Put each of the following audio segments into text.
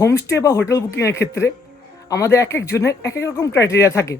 Homestay বা hotel বুকিংয়ের ক্ষেত্রে আমাদের এক একজনের এক এক রকম ক্রাইটেরিয়া থাকে।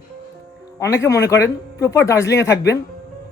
অনেকে মনে করেন প্রপার দার্জিলিংয়ে থাকবেন,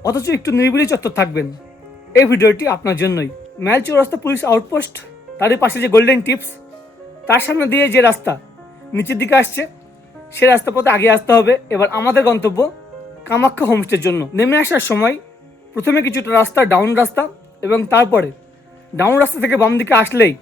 অথচ একটু নিরিবিলি চত্বর থাকবেন। এই ভিডিওটি আপনার জন্যই। ম্যাল চৌরাস্তা পুলিশ আউটপোস্ট, তারই পাশে যে গোল্ডেন টিপস, তার সামনে দিয়ে যে রাস্তা নিচের দিকে আসছে, সে রাস্তা পথে আগে আসতে হবে। এবার আমাদের গন্তব্য কামাখ্যা হোমস্টের জন্য। নেমে আসার সময় প্রথমে কিছুটা রাস্তা ডাউন রাস্তা, এবং তারপরে ডাউন রাস্তা থেকে বাম দিকে আসলেই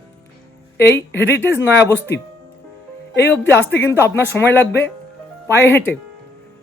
এই হেরিটেজ নয়া বস্তি। এই অবধি আসতে কিন্তু আপনার সময় লাগবে পায়ে হেঁটে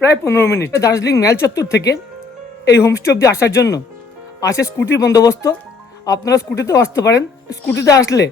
প্রায় 15 মিনিট। দার্জিলিং ম্যাল চত্বর থেকে এই হোমস্টে অবধি আসার জন্য আছে স্কুটির বন্দোবস্ত। আপনারা স্কুটিতেও আসতে পারেন। স্কুটিতে আসলে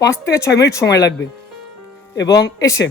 5 থেকে 6 মিনিট সময় লাগবে এবং এসে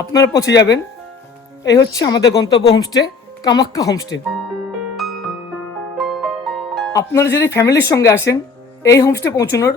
আপনারা পৌঁছে যাবেন। এই হচ্ছে আমাদের গন্তব্য হোমস্টে, কামাখ্যা হোমস্টে। আপনারা যদি ফ্যামিলির সঙ্গে আসেন, এই হোমস্টে পৌঁছানোর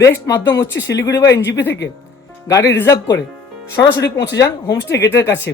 বেস্ট মাধ্যম হচ্ছে শিলিগুড়ি বা এনজিপি থেকে গাড়ি রিজার্ভ করে সরাসরি পৌঁছে যান হোমস্টে গেটের কাছে।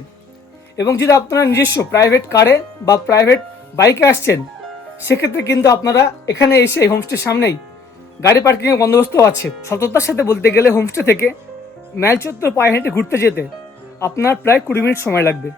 এবং যদি আপনারা নিজস্ব প্রাইভেট কারে বা প্রাইভেট বাইকে আসছেন, সেক্ষেত্রে কিন্তু আপনারা এখানে এসে হোমস্টের সামনেই গাড়ি পার্কিংয়ের বন্দোবস্ত আছে। সততার সাথে বলতে গেলে হোমস্টে থেকে ম্যাল চত্বর পায়ে হেঁটে ঘুরতে যেতে আপনার প্রায় 20 মিনিট সময় লাগবে।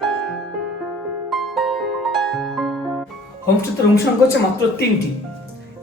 হোমস্টেতে রুম সংখ্যা হচ্ছে মাত্র 3টি,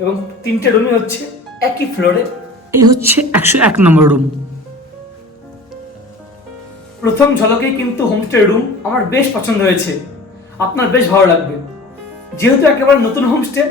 এবং 3টে রুমই হচ্ছে একই ফ্লোরে। এই হচ্ছে 101 নম্বর রুম। প্রথম ঝলকেই কিন্তু হোমস্টের রুম আমার বেশ পছন্দ হয়েছে, আপনার বেশ ভালো লাগবে। যেহেতু একেবারে নতুন হোমস্টে,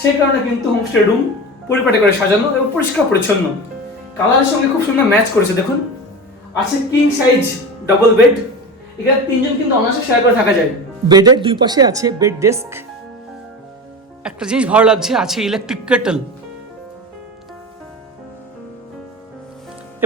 সেই কারণে কিন্তু হোমস্টের রুম পরিপাটি করে সাজানো এবং পরিষ্কার পরিচ্ছন্ন। কালারের সঙ্গে খুব সুন্দর ম্যাচ করেছে। দেখুন, আছে কিং সাইজ ডাবল বেড। এখানে 3 জন কিন্তু অনায়াসে শেয়ার করে থাকা যায়। বেডের দুই পাশে আছে বেড ডেস্ক। একটা জিনিস ভালো লাগছে, আছে ইলেকট্রিক কেটল।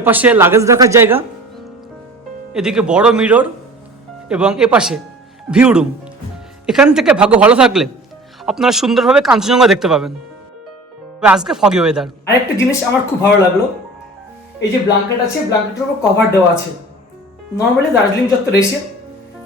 এপাশে লাগেজ রাখার জায়গা, এদিকে বড় মিরর, এবং এপাশে ভিউ রুম। এখান থেকে ভাগ্য ভালো থাকলে আপনারা সুন্দরভাবে কাঞ্চনজঙ্ঘা দেখতে পাবেন। আজকে ফগি ওয়েদার। আরেকটা জিনিস আমার খুব ভালো লাগলো, এই যে ব্ল্যাঙ্কেট আছে, ব্ল্যাঙ্কেটের উপর কভার দেওয়া আছে। নর্মালি দার্জিলিং চত্বরে এসে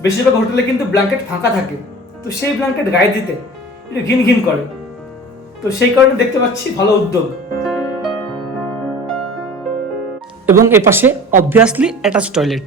বেশিরভাগ হোটেলে কিন্তু ব্ল্যাঙ্কেট ফাঁকা থাকে, তো সেই ব্ল্যাঙ্কেট গায়ে দিতে একটু ঘিন ঘিন করে। তো সেই কারণে দেখতে পাচ্ছি ভালো উদ্যোগ। এবং এপাশে অবভিয়াসলি অ্যাটাচ টয়লেট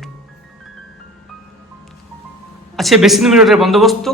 আছে, বেসিন মিররের বন্দোবস্ত,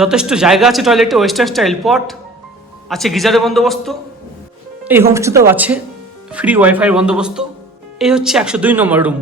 যথেষ্ট জায়গা আছে টয়লেটে, ওয়েস্টার্ন স্টাইল পট আছে, গিজারের বন্দোবস্ত। এই হোমস্টেতেও আছে ফ্রি ওয়াইফাই বন্দোবস্ত। এই হচ্ছে 102 নম্বর রুম।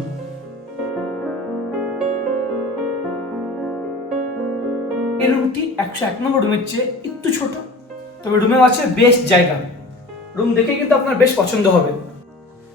এই রুমটি 101 নম্বর রুমের চেয়ে একটু ছোট, তবে রুমেও আছে বেশ জায়গা। রুম দেখে কিন্তু আপনার বেশ পছন্দ হবে।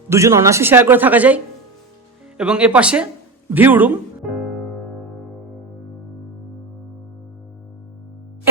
2 জন অনায়াসে শেয়ার করে থাকা যায়। এবং এ পাশে ভিউ রুম।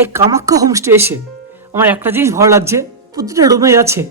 এই কামাখ্যা হোমস্টে এসে আমার একটা জিনিস ভালো লাগছে, প্রতিটা রুমে আছে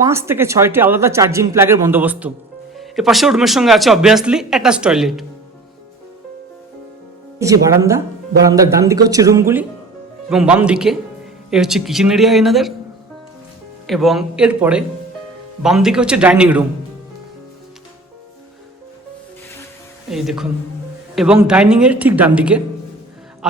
5 থেকে 6টি আলাদা চার্জিং প্লাগের বন্দোবস্ত। এ পাশেও রুমের সঙ্গে আছে অবভিয়াসলি অ্যাটাচ টয়লেট। এই যে বারান্দা, বারান্দার ডান দিকে হচ্ছে রুমগুলি, এবং বাম দিকে এ হচ্ছে কিচেন এরিয়া এনাদের, এবং এরপরে বাম দিকে হচ্ছে ডাইনিং রুম। এই দেখুন, এবং ডাইনিং এর ঠিক ডান দিকে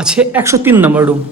আছে 103 নম্বর রুম।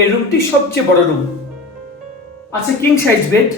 এই রুমটি সবচেয়ে বড় রুম, আছে কিং সাইজ বেড।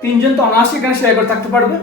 3 জন তো অনায়াসে এখানে শেয়ার করে থাকতে পারবে।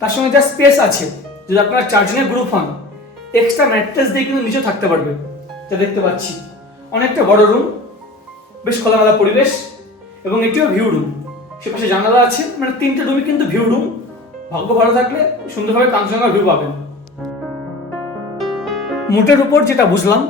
তার সঙ্গে যা স্পেস আছে, যদি আপনারা 4 জনের গ্রুপ হন, এক্সট্রা ম্যাট্রেস দিয়ে কিন্তু নিচে থাকতে পারবে। যা দেখতে পাচ্ছি অনেকটা বড় রুম, বেশ খোলামেলা পরিবেশ, এবং এটিও ভিউ রুম। সে পাশে জানালা আছে, মানে 3টে রুমই কিন্তু ভিউ রুম। ভাগ্য ভালো থাকলে সুন্দরভাবে কাঞ্চনজঙ্ঘা ভিউ পাবেন। মোটের উপর যেটা বুঝলাম,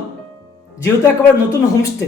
যেহেতু একেবারে নতুন হোমস্টে,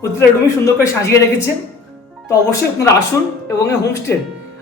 প্রতিটা রুমই সুন্দর করে সাজিয়ে রেখেছে। তো অবশ্যই আপনারা আসুন এবং এই হোমস্টে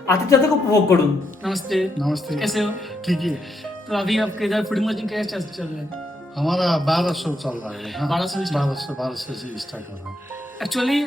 आतिथ्यता को उपभोग करूँ। नमस्ते। नमस्ते। कैसे हो? ठीक है। तो अभी आपके इधर फूडिंग लॉजिंग कैसे चल रहा है? हमारा 1200 चल रहा है। 1200 से स्टार्ट हो रहा है। অ্যাকচুয়ালি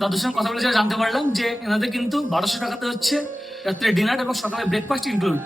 দাদুর সঙ্গে কথা বলে যেটা জানতে পারলাম যে এনাদের কিন্তু 1200 টাকাতে হচ্ছে রাত্রে ডিনার এবং সকালে ব্রেকফাস্ট ইনক্লুড।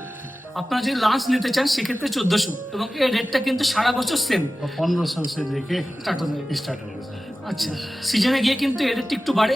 আপনারা যদি লাঞ্চ নিতে চান সেক্ষেত্রে 1400, এবং এই রেটটা কিন্তু সারা বছর সেম। 1500 से लेके স্টার্ট হয়ে যায়। स्टार्ट हो रहा है। আচ্ছা, সিজনে গিয়ে কিন্তু এই রেটটা একটু বাড়ে,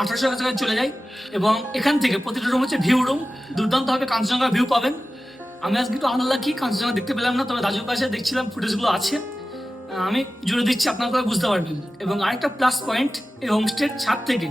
1800 টাকা চলে যায়। এবং এখান থেকে প্রতিটা রুম হচ্ছে ভিউ রুম, দুর্দান্তভাবে কাঞ্চনজঙ্ঘা ভিউ পাবেন। আমি আজকে একটু আনন্দ লাগি, কাঞ্চনজঙ্ঘা দেখতে পেলাম না, তবে দাজুর কাছে দেখছিলাম ফুটেজগুলো আছে, আমি জুড়ে দিচ্ছি, আপনারা বুঝতে পারবেন। এবং আরেকটা প্লাস পয়েন্ট, এই হোমস্টের ছাদ থেকে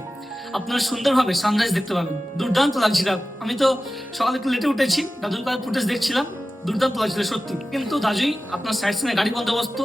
আপনারা সুন্দরভাবে সানরাইজ দেখতে পাবেন। দুর্দান্ত লাগছিল। আমি তো সকালে একটু লেটে উঠেছি, দাদুর কাছে ফুটেজ দেখছিলাম, দুর্দান্ত লাগছিল সত্যি। কিন্তু দাদুই আপনার সাইড সিনে গাড়ি বন্দোবস্ত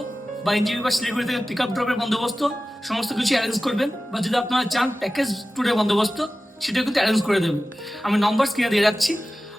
বা এনজিবি বা শিলিগুড়ি থেকে পিক আপ ড্রপের বন্দোবস্ত সমস্ত কিছু অ্যারেঞ্জ করবেন, বা যদি আপনারা চান প্যাকেজ ট্যুরের বন্দোবস্ত সেটাও কিন্তু অ্যারেঞ্জ করে দেবেন। আমি নম্বর স্ক্রিনে দিয়ে রাখছি,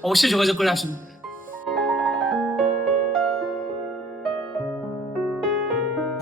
অবশ্যই যোগাযোগ করে আসুন।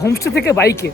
হোমস্টে থেকে বাইকে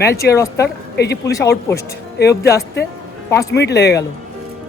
ম্যালচিয়া রাস্তার এই যে পুলিশ আউটপোস্ট এই অবধি আসতে 5 মিনিট লেগে গেল।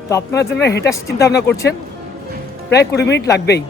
তো আপনারা যারা হেঁটে আসার চিন্তা ভাবনা করছেন, প্রায় 20 মিনিট লাগবেই,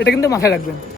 এটা কিন্তু মাথায় রাখবেন।